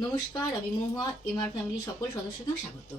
নমস্কার, আমি মহুয়া। MR family সকল সদস্যকে স্বাগত।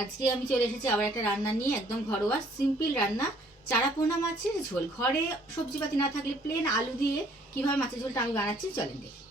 আজকে আমি চলে এসেছি আবার একটা রান্না নিয়ে, একদম ঘরোয়া সিম্পল রান্না, চারাপোনা মাছের ঝোল। ঘরে সবজিপাতি না থাকলে প্লেন আলু দিয়ে কিভাবে মাছের ঝোলটা আমি বানাচ্ছি চলেন দেখি।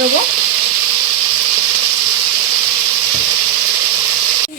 দেবো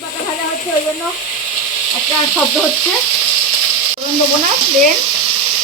পাতা ভাজা হচ্ছে, ওই জন্য একটা শব্দ হচ্ছে। দেবো না, প্লেন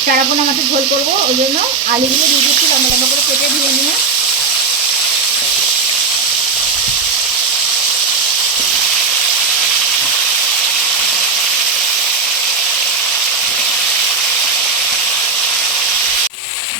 চারাপোনা মাছের ঝোল করবো, ওই জন্য আলুগুলো দিয়ে দিচ্ছি লম্বা লম্বা করে কেটে ধুয়ে নিয়ে।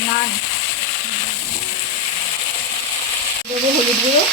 নান দেবো হলুদ গুঁড়ো,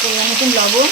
পরিমাণ মতন লবণ,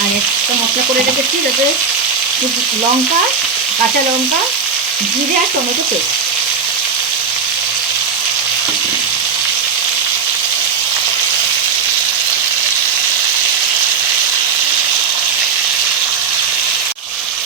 আর একটা মশলা করে রেখেছি যাতে লঙ্কা, কাঁচা লঙ্কা, জিরে আর টমেটো পেস্ট।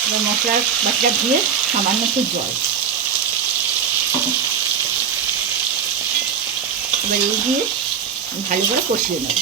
এবার মশলার বাটিটা দিয়ে সামান্য একটু জল। এবার এই দিয়ে ভালো করে কষিয়ে নেব।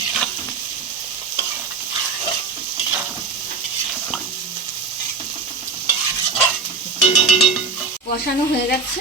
কষানো হয়ে গেছে,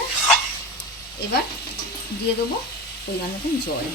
এবার দিয়ে দেবো পরিমাণ মতন জল।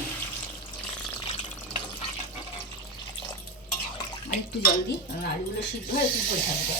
আর একটু জল দিই, কারণ আলুগুলো সিদ্ধ হয় একটু করে থাকবে।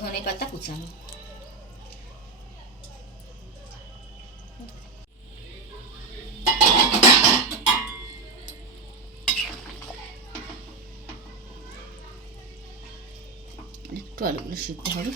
ধনে পাতা কুচানো, একটু আলুগুলো সিদ্ধ হবে।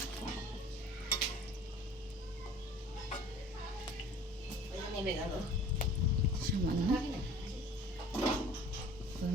সামান্য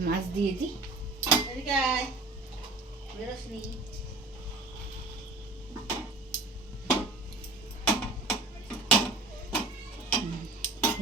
মাছ দিয়ে দিই।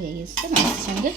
হয়ে গেছে, মাছের সঙ্গে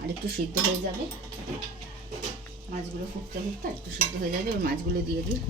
আর একটু সিদ্ধ হয়ে যাবে। মাছগুলো ফুটতে ফুটতে একটু সিদ্ধ হয়ে যাবে। এবার মাছগুলো দিয়ে দিই।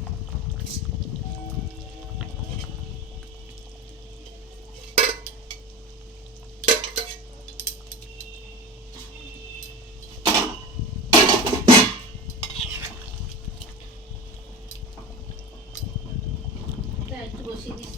একটু বসিয়ে দিস,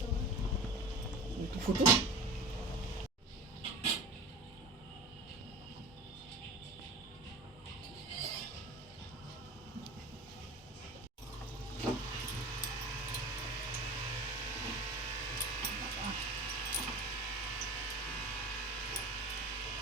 একটু ফুটুক।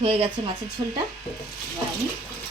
হয়ে গেছে মাছের ঝোলটা, আমি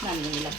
নামিয়ে নিলাম।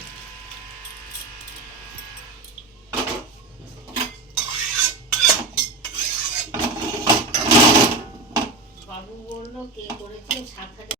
বাবু বললো কে করেছে,